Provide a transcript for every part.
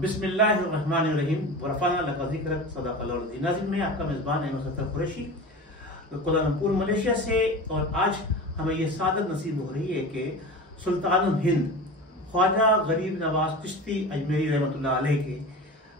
बिस्मिल्लाहिर्रहमानिर्रहीम वरफ़अना लका ज़िक्रक सदक़ल्लाहुल अज़ीम। नाज़रीन, मैं आपका मेज़बान अहमद सत्तर कुरैशी कुआलालंपुर मलेशिया से, और आज हमें ये सादत नसीब हो रही है कि सुल्तानुल हिंद ख्वाजा गरीब नवाज चिश्ती अजमेरी रहमतुल्लाह अलैह के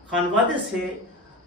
खानवादे से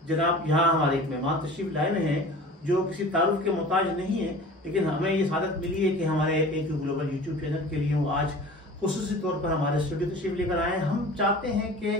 जनाब यहाँ हमारे एक मेहमान तशरीफ लाए हुए हैं जो किसी तारुफ के मोहताज नहीं है, लेकिन हमें ये सादत मिली है कि हमारे एक ग्लोबल यूट्यूब चैनल के लिए वो आज खुसूसी तौर पर हमारे स्टूडियो तशरीफ लेकर आए हैं। हम चाहते हैं कि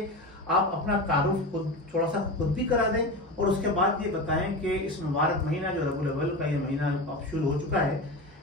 आप अपना तारुफ खुद थोड़ा सा खुद भी करा दें और उसके बाद ये बताएं कि इस मुबारक महीना जो रबीउल अव्वल का ये महीना अब शुरू हो चुका है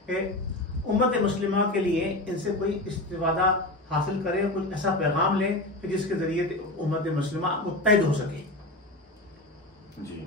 कि उम्मत मुस्लिमा के लिए इनसे कोई इस्तिफादा हासिल करें, कुछ ऐसा पैगाम लें कि जिसके जरिए उम्मत मुस्लिमा मुत्तहिद हो सके। जी,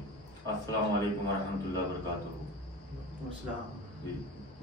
अस्सलाम वालेकुम रहमतुल्लाहि व बरकातुहू। जी,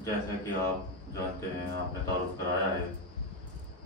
जैसा कि आप जानते हैं, आपने तारुफ कराया है,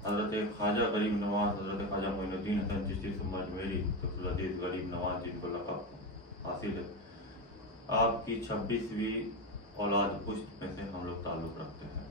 हज़रत ख्वाजा गरीब नवाज हज़रत ख्वाजा मोइनुद्दीन हसन चिश्ती सुम्मा अजमेरी तफसील गरीब नवाज जिनको लक़ब हासिल है, आपकी 26वीं औलाद पुश्त में से हम लोग ताल्लुक़ रखते हैं।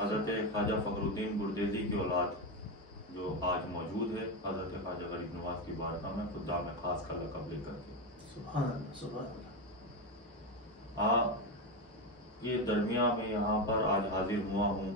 हज़रत ख्वाजा फ़खरुद्दीन बुरदेली की औलाद जो आज मौजूद है, हज़रत ख्वाजा गरीब नवाज की बारगाह में खुदा में ख़ास का लक़ब लेकर के ये दरमिया में यहाँ पर आज हाजिर हुआ हूँ।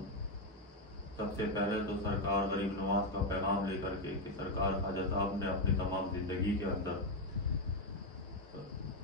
सबसे पहले तो सरकार गरीब नवाज का पैगाम लेकर के कि सरकार ख्वाजा साहब ने अपनी तमाम जिंदगी के अंदर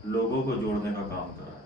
लोगों को जोड़ने का काम करा है,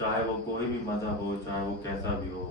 चाहे वो कोई भी मजहब हो, चाहे वो कैसा भी हो,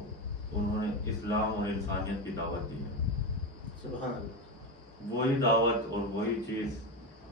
उन्होंने इस्लाम और इंसानियत की दावत दी है। सुभान अल्लाह। वही दावत और वही चीज़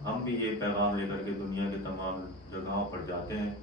हम भी ये पैगाम लेकर के दुनिया के तमाम जगहों पर जाते हैं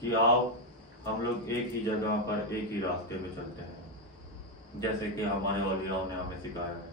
कि आओ हम लोग एक ही जगह पर एक ही रास्ते पे चलते हैं, जैसे कि हमारे औलियाओं ने हमें सिखाया है।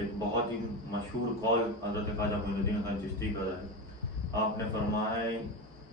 एक बहुत ही मशहूर कौल हज़रत ख्वाजा मोइनुद्दीन हसन चिश्ती का है, आपने फरमाया है,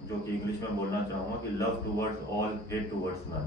जो कि इंग्लिश में बोलना चाहूँगा कि love towards all, hate towards none.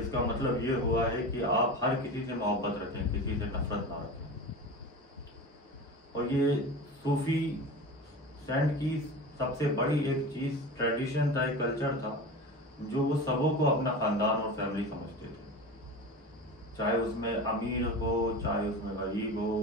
इसका मतलब ये हुआ है कि आप हर किसी से मोहब्बत रखें, किसी से नफरत ना रखें। और ये सूफी सेंट की सबसे बड़ी एक चीज़ ट्रेडिशन था, एक कल्चर था, जो वो सबों को अपना ख़ानदान और फैमिली समझते थे, चाहे उसमें अमीर हो, चाहे उसमें गरीब हो,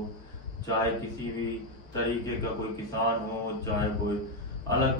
चाहे किसी भी तरीके का कोई किसान हो, चाहे कोई अलग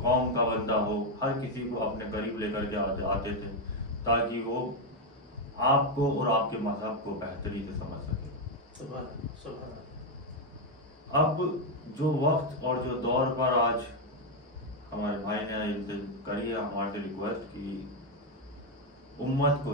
कौम का बंदा हो, हर किसी को अपने करीब लेकर के आते थे ताकि वो आपको और आपके मजहब को बेहतरी से समझ सके। अब जो वक्त और जो दौर पर आज हमारे भाई ने करी है, हमारे से रिक्वेस्ट की उम्मत को,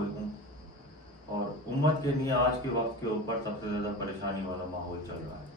और उम्मत के लिए आज के वक्त के ऊपर सबसे ज़्यादा परेशानी वाला माहौल चल रहा है,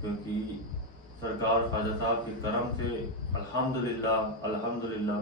क्योंकि सरकार ख्वाजा साहब के करम से अल्हम्दुलिल्लाह अल्हम्दुलिल्लाह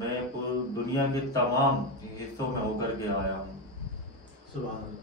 मैं पूरी दुनिया के तमाम हिस्सों में होकर के आया हूँ,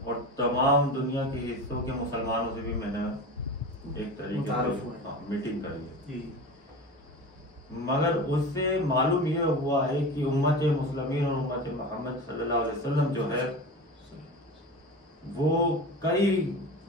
और तमाम दुनिया के हिस्सों के मुसलमानों से भी मैंने एक तरीके से मीटिंग करी है, मगर उससे मालूम ये हुआ है कि उम्मत मुस्लिमीन और उम्मत मोहम्मद सल्लल्लाहु अलैहि वसल्लम जो है वो कई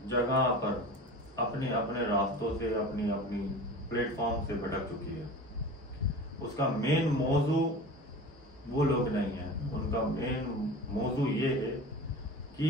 जगह पर अपने अपने रास्तों से, अपनी अपनी प्लेटफॉर्म से भटक चुकी है। उसका मेन मौजू वो लोग नहीं है, उनका मेन मौजू ये है कि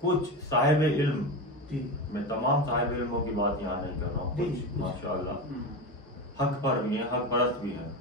कुछ साहिब इल्म, मैं तमाम साहिब इल्मों की बात यहाँ नहीं कर रहा हूँ, कुछ माशाअल्लाह हक पर भी हैं, हक परस्त भी हैं,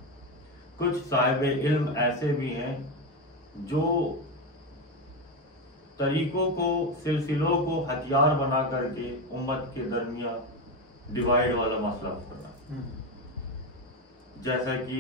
कुछ साहिब इल्म ऐसे भी हैं जो तरीकों को, सिलसिलों को हथियार बना करके उम्मत के दरमियान डिवाइड वाला मसला करना। जैसा कि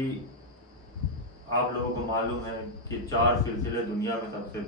आप लोगों को मालूम है कि 4 सिलसिले दुनिया में सबसे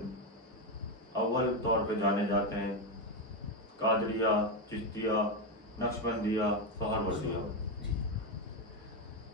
अव्वल तौर पे जाने जाते हैं, कादरिया, चिश्तिया, नक्शबंदिया, सोहरवर्दिया।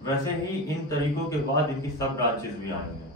वैसे ही इन तरीकों के बाद इनकी सब ब्रांचेस भी आई हैं,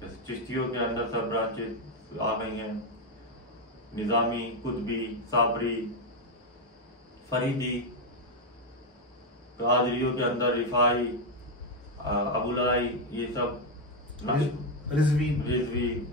जैसे चिश्तियों के अंदर सब ब्रांचेस आ गई हैं, निज़ामी, कुतबी, साबरी, फरीदी, कादरियों के अंदर रिफाई, अबुलाई, ये सब रिजवी,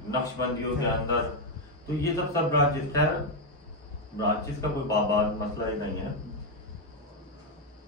नक्शबंदियों के अंदर, तो ये सब ब्रांचेस है। ब्रांचेस का कोई बाबाद मसला ही नहीं है,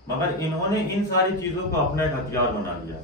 मगर इन्होंने इन सारी चीजों को अपना एक हथियार बना लिया।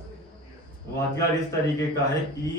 वो हथियार इस तरीके का है कि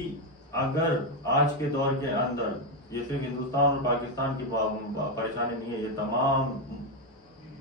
अगर आज के दौर के अंदर ये सिर्फ हिंदुस्तान और पाकिस्तान की परेशानी नहीं है, ये तमाम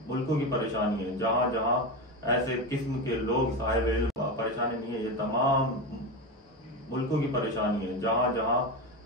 मुल्कों की परेशानी है। जहाँ जहाँ ऐसे किस्म के लोग साहिब इल्म, परेशानी नहीं है, ये तमाम मुल्कों की परेशानी है। जहाँ जहाँ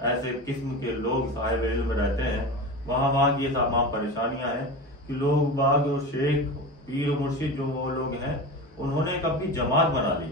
ऐसे किस्म के लोग साहिब इल्म में रहते हैं, वहाँ वहाँ की ये तमाम परेशानियां हैं कि लोग बाग और शेख पीर और मुर्शिद जो वो लोग हैं, उन्होंने एक अपनी जमात बना ली।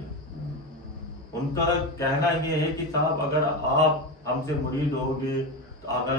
उनका कहना ये है कि साहब अगर आप हमसे मुरीद होगे, तो अगर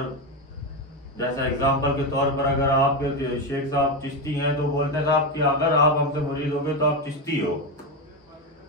जैसा एग्जाम्पल के तौर पर अगर आपके शेख साहब चिश्ती हैं तो बोलते हैं साहब कि अगर आप हमसे मुरीद होगे तो आप चिश्ती हो,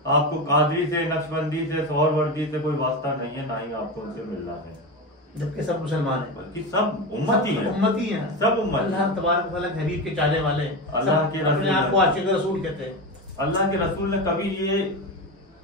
आपको कादरी से, नक्शबंदी से, सोहरवर्दी से कोई वास्ता नहीं है, ना ही आपको उनसे मिलना है। जबकि सब मुसलमान हैं, बल्कि सब उम्मती हैं, उम्मती हैं, सब उम्मत। अल्लाह तबारक व तआला हबीब के चाहने वाले, अल्लाह के अपने आप को आशिक रसूल कहते हैं। अल्लाह के रसूल ने कभी ये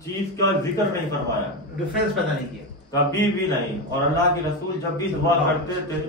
चीज का जिक्र नहीं फरमाया, डिफरेंस पैदा नहीं किया, कभी भी नहीं। और अल्लाह के रसूल जब भी दुआ करते थे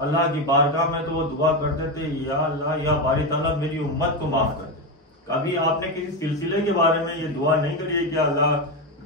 अल्लाह की बारगाह में, तो वो दुआ करते थे, या अल्लाह या बारी ताला मेरी उम्मत को माफ कर दे। कभी आपने किसी सिलसिले के बारे में ये दुआ नहीं करी है कि अल्लाह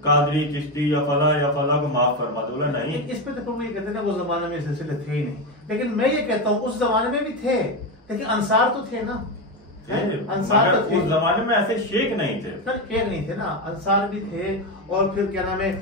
कादरी, चिश्ती या फला को माफ फरमा दो, नहीं। इस पे तो ये कहते हैं उस जमाने में सिलसिले थे ही नहीं, लेकिन मैं ये कहता हूँ उस जमाने में भी थे, लेकिन अंसार तो थे ना, अंसार तो थे। उस जमाने में ऐसे शेख नहीं थे, शेख नहीं थे ना, अंसार भी थे। और फिर क्या नाम है,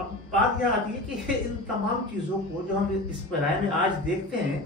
अब बात क्या आती है कि इन तमाम चीजों को जो हम इस पैराए में आज देखते हैं,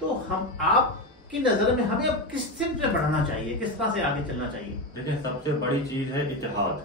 तो हम आपकी नजर में हमें अब किस सिमत में बढ़ना चाहिए, किस तरह से आगे चलना चाहिए? देखिए, सबसे बड़ी चीज है इत्तेहाद।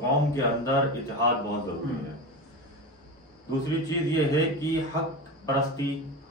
कौम के अंदर इत्तेहाद बहुत जरूरी है। दूसरी चीज ये है कि हक परस्ती,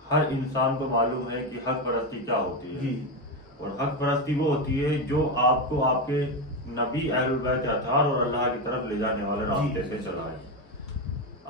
हर इंसान को मालूम है कि हक परस्ती क्या होती है। और हक परस्ती वो होती है जो आपको आपके नबी अहलुल बैत अतार और अल्लाह की तरफ ले जाने वाले रास्ते से चलाए।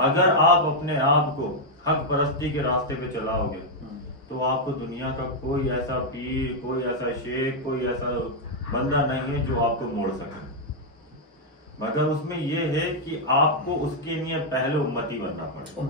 अगर आप अपने आप को हक परस्ती के रास्ते पे चलाओगे, तो आपको दुनिया का कोई ऐसा पीर, कोई ऐसा शेख, कोई ऐसा बंदा नहीं है जो आपको मोड़ सके। मगर उसमें यह है कि आपको उसके लिए पहले उम्मती बनना पड़ेगा,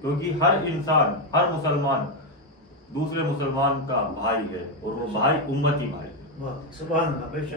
क्योंकि हर इंसान, हर मुसलमान दूसरे मुसलमान का भाई है, और वो भाई उम्मती भाई है।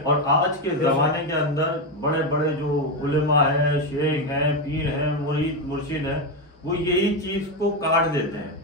और आज के जमाने के अंदर बड़े बड़े जो उलेमा है, शेख हैं, पीर हैं, मुरीद मुर्शिद हैं, वो यही चीज को काट देते हैं।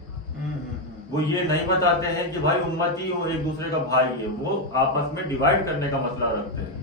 वो ये नहीं बताते हैं कि भाई उम्मती और एक दूसरे का भाई है, वो आपस में डिवाइड करने का मसला रखते हैं।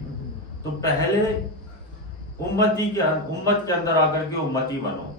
तो पहले उम्मत के अंदर आकर के उम्मती बनो।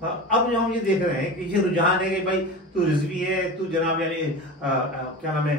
अब जो हम ये देख रहे हैं कि ये रुझान है कि भाई तू रिजवी है, तू जनाब यानी क्या नाम है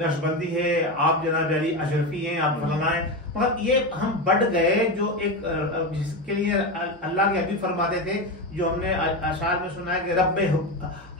नक्शबंदी है, आप जनाब यानी अशरफी हैं, आप फलाना है। मगर ये हम बढ़ गए जो एक जिसके लिए अल्लाह के हबीब फरमाते थे, जो हमने अशार में सुना है कि रब्बे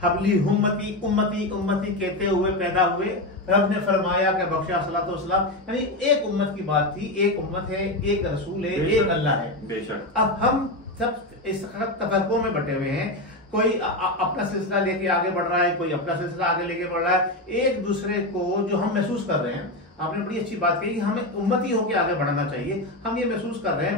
हबली उम्मती उम्मती उम्मती कहते हुए पैदा हुए। रब ने फरमाया कि बख्शा सलातो वसलाम, यानी एक उम्मत की बात थी, एक उम्मत है, एक रसूल है, एक अल्लाह है। बेशक अब हम सब इस तफरकों में बटे हुए हैं, कोई अपना सिलसिला लेके आगे बढ़ रहा है, कोई अपना सिलसिला आगे लेके बढ़ रहा है। एक दूसरे को जो हम महसूस कर रहे हैं, आपने बड़ी अच्छी बात कही कि हमें उम्मती होकर आगे बढ़ना चाहिए। हम ये महसूस कर रहे हैं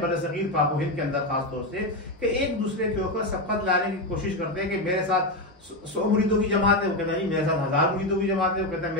बरसगीर पाक व हिंद के अंदर खास तौर से कि एक दूसरे के ऊपर सबकत लाने की कोशिश करते हैं कि मेरे साथ 100 मुरीदों की जमात है, वो कहता है मेरे साथ 1000 मुरीदों की जमात है, वो कहता है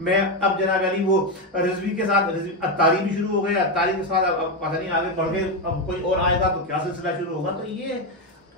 मैं अब जनाब अली वो रिजवी के साथ अत्तारी भी शुरू हो गए, अत्तारी के साथ अब पता नहीं आगे बढ़ गए, अब कोई और आएगा तो क्या सिलसिला शुरू होगा। तो ये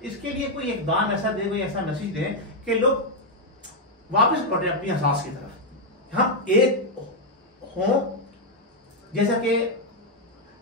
इसके लिए कोई इकदाम ऐसा दे, कोई ऐसा मैसेज दें कि लोग वापस लौटे अपनी एहसास की तरफ, हम एक हों। जैसा कि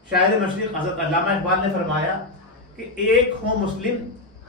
शायर मशरिक हज़रत अल्लामा इकबाल ने फरमाया कि एक हो मुस्लिम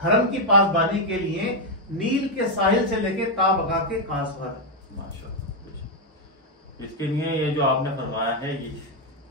हरम की पासबानी के लिए नील के साहिल से लेके ताबगा के कासवर। माशाअल्लाह। इसके लिए ये जो आपने फरमाया है, ये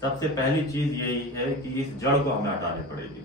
सबसे पहली चीज यही है कि इस जड़ को हमें हटानी पड़ेगी।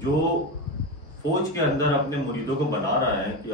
जो फौज के अंदर अपने मुरीदों को बना रहा है कि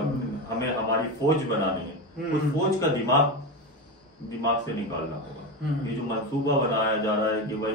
हमें हमारी फौज बनानी है, उस फौज का दिमाग से निकालना होगा। ये जो मंसूबा बनाया जा रहा है कि भाई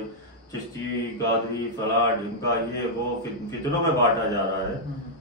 चिश्ती, कादरी, फला, ढिमका, ये वो फितरों में बांटा जा रहा है,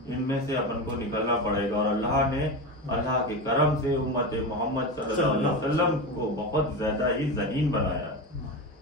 इनमें से अपन को निकलना पड़ेगा। और अल्लाह ने अल्लाह के करम से उम्मत मोहम्मद सल्लल्लाहु अलैहि वसल्लम को बहुत ज्यादा ही ज़हीन बनाया।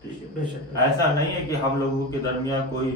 ठीक है, ऐसा नहीं है कि हम लोगों के दरमियान कोई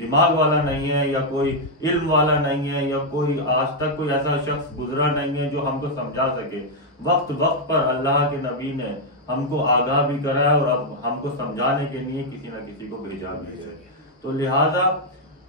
दिमाग वाला नहीं है, या कोई इल्म वाला नहीं है, या कोई आज तक कोई ऐसा शख्स गुजरा नहीं है जो हमको समझा सके। वक्त वक्त पर अल्लाह के नबी ने हमको आगाह भी कराया और अब हमको समझाने के लिए किसी न किसी को भेजा भी है। तो लिहाजा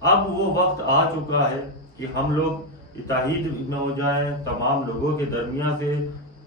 अब वो वक्त आ चुका है कि हम लोग इत्तेहाद में हो जाए, तमाम लोगों के दरमियान से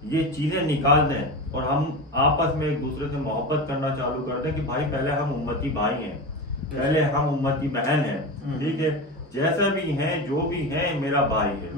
ये चीजें निकाल दें और हम आपस में एक दूसरे से मोहब्बत करना चालू कर दें कि भाई पहले हम उम्मती भाई हैं, पहले हम उम्मती बहन हैं, ठीक है, जैसा भी हैं जो भी हैं मेरा भाई है।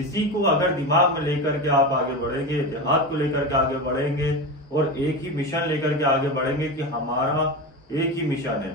इसी को अगर दिमाग में लेकर के आप आगे बढ़ेंगे, इत्तेहाद को लेकर के आगे बढ़ेंगे और एक ही मिशन लेकर के आगे बढ़ेंगे कि हमारा एक ही मिशन है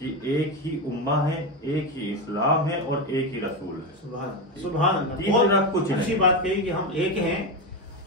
कि एक ही उम्मा है, एक ही इस्लाम है और एक ही रसूल है। सुभान अल्लाह, कुछ अच्छी बात कही कि हम एक हैं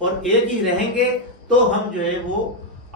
और एक ही रहेंगे तो हम जो है वो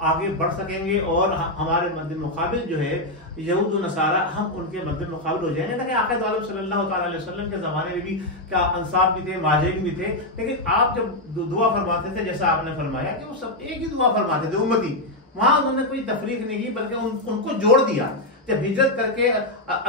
आगे बढ़ सकेंगे और हमारे मद्दे मुकाबिल जो है यहूद नसारा हम उनके मद्दे मुकाबिल हो जाएंगे। ताकि आका दो आलम सल्लल्लाहु अलैहि वसल्लम के जमाने में भी क्या अंसार भी थे, महाजिरीन भी थे, लेकिन आप जब दुआ फरमाते थे जैसा आपने फरमाया कि वो सब एक ही दुआ फरमाते थे उम्मती, वहां उन्होंने कोई तफरीक नहीं की बल्कि उनको जोड़ दिया। जब हिजरत करके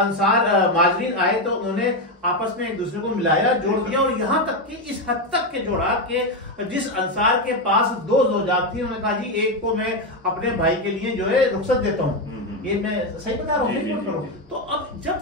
अंसार महाजिरीन आए तो उन्होंने आपस में एक दूसरे को मिलाया, जोड़ दिया और यहाँ तक कि इस हद तक के जोड़ा कि जिस अंसार के पास 2 ज़ौजात थी उन्होंने कहा जी एक को मैं अपने भाई के लिए जो है रुखसत देता हूँ। ये मैं सही बता रहा हूँ। तो अब जब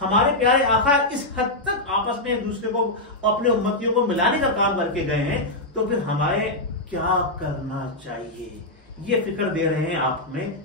हमारे प्यारे आका इस हद तक आपस में एक दूसरे को अपने उम्मतियों को मिलाने का काम करके गए हैं तो फिर हमारे क्या करना चाहिए, ये फिक्र दे रहे हैं आप में।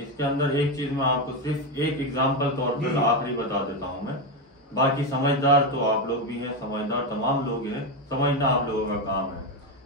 इसके अंदर एक चीज मैं आपको सिर्फ एक एग्जांपल तौर पर आखिरी बता देता हूं मैं, बाकी समझदार तो आप लोग भी हैं, समझदार तमाम लोग हैं, समझना आप लोगों का काम है,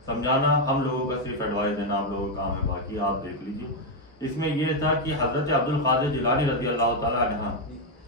समझाना हम लोगों का सिर्फ एडवाइस देना आप लोगों का काम है, बाकी आप देख लीजिए। इसमें यह था कि हजरत अब्दुल कादिर जिलानी रज़ी अल्लाह ताला अन्हु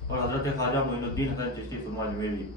और हजरत ख्वाजा मोइनुद्दीन हसन चिश्ती सुरमाजमेरी,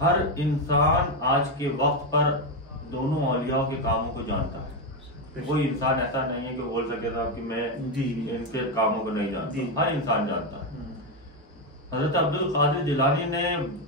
हर इंसान आज के वक्त पर दोनों औलियाओं के कामों को जानता है। कोई इंसान ऐसा नहीं है कि बोल सके था कि मैं इनके कामों को नहीं जानता, हर इंसान जानता है। हजरत अब्दुल कादिर जिलानी ने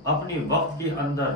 अपनी वक्त के अंदर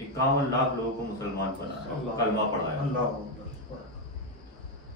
51 लाख लोगों को मुसलमान बनाया, कलमा पढ़ाया।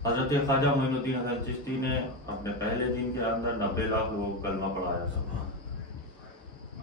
हजरत ख्वाजा मोइनुद्दीन हसन चिश्ती ने अपने पहले दिन के अंदर 90 लाख लोगों को कलमा पढ़ाया था।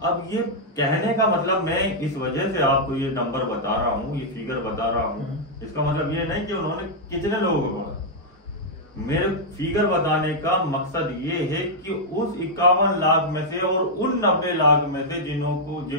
अब ये कहने का मतलब मैं इस वजह से आपको ये नंबर बता रहा हूँ, ये फिगर बता रहा हूँ, इसका मतलब ये नहीं कि उन्होंने कितने लोगों को पढ़ा। मेरे फिगर बताने का मकसद ये है कि उस 51 लाख में से और उन 90 लाख में से जिन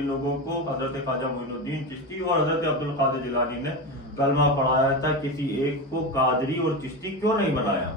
लोगों को हजरत ख्वाजा मोइनुद्दीन चिश्ती और हजरत अब्दुल कादिर जिलानी ने कलमा पढ़ाया था, किसी एक को कादरी और चिश्ती क्यों नहीं बनाया?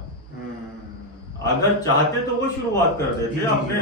अगर चाहते तो वो शुरुआत कर देते अपने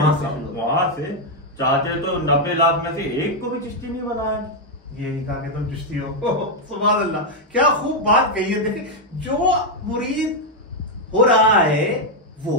वहां से, चाहते तो 90 लाख में से एक को भी चिश्ती नहीं बनाया। ये नहीं कहा कि तुम चिश्ती हो। सुभान अल्लाह, क्या खूब बात कही है। देखिए जो मुरीद हो रहा है वो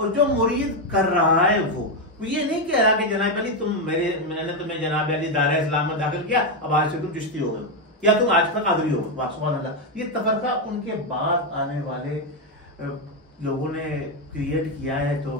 और जो मुरीद कर रहा है वो ये नहीं कह रहा कि जनाब अली मैंने तुम्हें जनाब अली दायरा इस्लाम में दाखिल किया, अब आज से तुम चिश्ती हो गए या तुम आज का कादरी हो गए। सुभान अल्लाह, ये तफरका उनके बाद आने वाले लोगों ने क्रिएट किया है। तो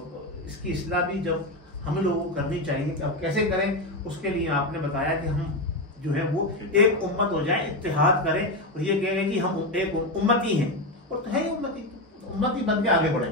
इसकी इस्लाह भी जब हमें लोगों को करनी चाहिए कि अब कैसे करें, उसके लिए आपने बताया कि हम जो है वो एक उम्मत हो जाए, इत्तेहाद करें और ये कहें कि हम एक उम्मती हैं और तो है उम्मती बन के आगे बढ़े,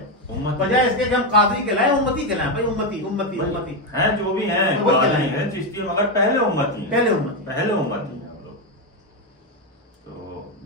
बजाय इसके कि हम कादरी कहलाए उम्मती कहलाए। भाई उम्मती उम्मती उम्मती है जो भी है, तो वही है चिश्ती मगर पहले उम्मती पहले है हम लोग। तो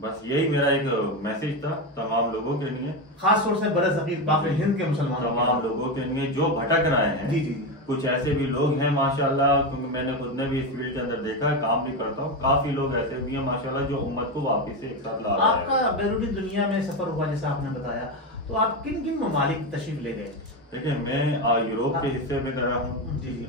बस यही मेरा एक मैसेज था तमाम लोगों के लिए, खास तौर से बरसगीर बाकी हिंद के मुसलमान तमाम लोगों के लिए जो भटक रहे हैं। जी जी, कुछ ऐसे भी लोग हैं माशाल्लाह, क्योंकि मैंने खुद ने भी इस फील्ड के अंदर देखा है, काम भी करता हूँ, काफी लोग ऐसे भी हैं माशाल्लाह जो उम्मत को वापस से एक साथ ला रहे हैं। आपका बैरूनी दुनिया में सफर हुआ जैसा आपने बताया, तो आप किन किन ममालिक तशरीफ ले गए? देखिए मैं यूरोप के हिस्से में गया हूँ, जी जी,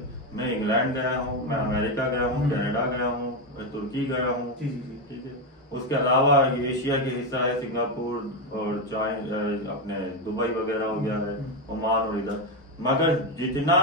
मैं इंग्लैंड गया हूँ, मैं अमेरिका गया हूँ, कनाडा गया हूँ, तुर्की गया हूँ, जी जी, ठीक है। उसके अलावा ये एशिया के हिस्सा है, सिंगापुर और चाइना, अपने दुबई वगैरह हो गया है, ओमान और इधर। मगर जितना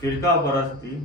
फिरका परस्ती,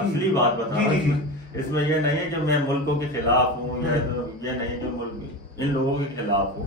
असली बात बता रहा हूँ, इसमें यह नहीं है कि मैं मुल्कों के खिलाफ हूँ या ये नहीं कि मुल्क इन लोगों के खिलाफ हूँ।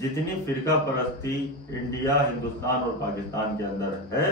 जितनी फिरका परस्ती इंडिया, हिंदुस्तान और पाकिस्तान के अंदर है,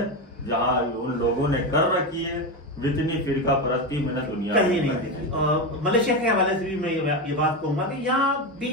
जहाँ उन लोगों ने कर रखी है, जितनी फिरका परस्ती मैंने दुनिया कहीं नहीं देखी। मलेशिया के हवाले से भी मैं ये बात कहूंगा कि यहाँ भी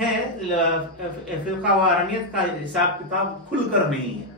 है फिरका वारानियत का हिसाब किताब खुलकर नहीं है।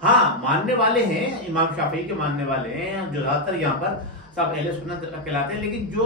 हाँ, मानने वाले हैं, इमाम शाफी के मानने वाले हैं जो ज्यादातर यहाँ पर सब अहले सुन्नत कहलाते हैं, लेकिन जो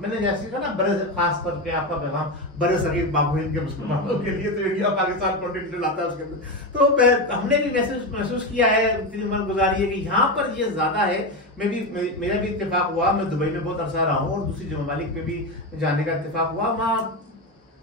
मैंने जैसे कहा ना, बड़े खास करके आपका पैगाम बड़े सगीर बागोहिंद के मुसलमानों के लिए, तो इंडिया पाकिस्तान कॉन्टिनेंट आता है उसके अंदर, तो हमने भी महसूस किया है, इतनी उम्र गुजारी है कि यहाँ पर ये ज्यादा है में भी मेरा भी इत्तेफाक हुआ। मैं दुबई में बहुत अरसा रहा हूँ और दूसरी जो ममालिक में भी जाने का इत्तेफाक हुआ। वहाँ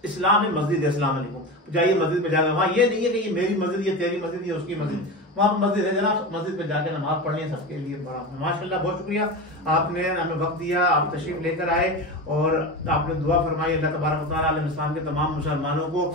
इस्लाम में मस्जिद है, अस्सलाम वालेकुम, जाइए मस्जिद में जाकर, वहाँ ये नहीं है कि ये मेरी मस्जिद, ये तेरी मस्जिद, ये उसकी मस्जिद, वहाँ मस्जिद है जनाब, मस्जिद में जाकर नमाज पढ़नी है सबके लिए बड़ा। माशाल्लाह बहुत शुक्रिया, आपने हमें वक्त दिया, आप तशरीफ लेकर आए और आपने दुआ फरमाई, अल्लाह तबारक व तआला आलम इस्लाम के तमाम मुसलमानों को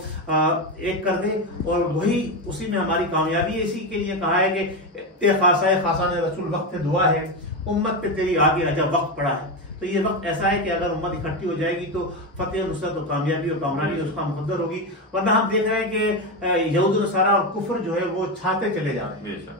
एक कर दे। और वही उसी में हमारी कामयाबी है। इसी के लिए कहा है कि ए खासा ने रसूल, वक्त दुआ है, उम्मत पे तेरी आगे अजब वक्त पड़ा है। तो ये वक्त ऐसा है कि अगर उम्मत इकट्ठी हो जाएगी तो फतेह, नुसरत और कामयाबी और कामरानी उसका मुकद्दर होगी। वरना हम देख रहे हैं कि यहूद नसारा और कुफ्र जो है वो छाते चले जा रहे हैं।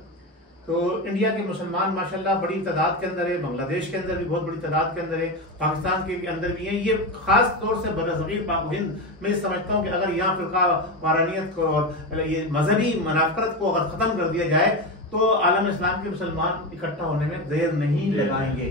तो इंडिया के मुसलमान माशाल्लाह बड़ी तादाद के अंदर है, बांग्लादेश के अंदर भी बहुत बड़ी तादाद के अंदर है, पाकिस्तान के अंदर भी है। ये खास तौर से बरसगीर पाक हिंद में समझता हूँ कि अगर यहाँ फिरका वारानियत को और ये मजहबी मुनाफरत को अगर खत्म कर दिया जाए तो आलम इस्लाम के मुसलमान इकट्ठा होने में देर नहीं लगाएंगे।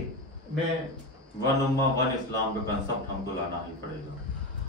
मैं वन उम्मा वन इस्लाम का कंसेप्ट हमको लाना ही पड़ेगा।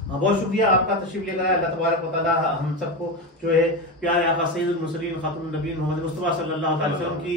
बहुत शुक्रिया आपका तशरीफ लेकर आया। अल्लाह तबारक व तआला हम सबको जो है प्यारे आका सैयदुल मुरसलीन खातमुन नबीय्यीन मोहम्मद मुस्तफा सल्लल्लाहु अलैहि वसल्लम की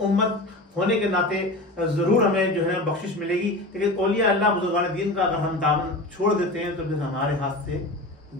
उम्मत होने के नाते जरूर हमें जो है बख्शिश मिलेगी। लेकिन औलिया अल्लाह बुजुर्गान दीन का अगर हम दामन छोड़ देते हैं तो फिर हमारे हाथ से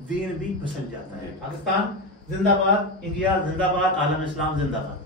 दीन भी फिसल जाता है। पाकिस्तान जिंदाबाद, इंडिया जिंदाबाद, आलम इस्लाम जिंदाबाद।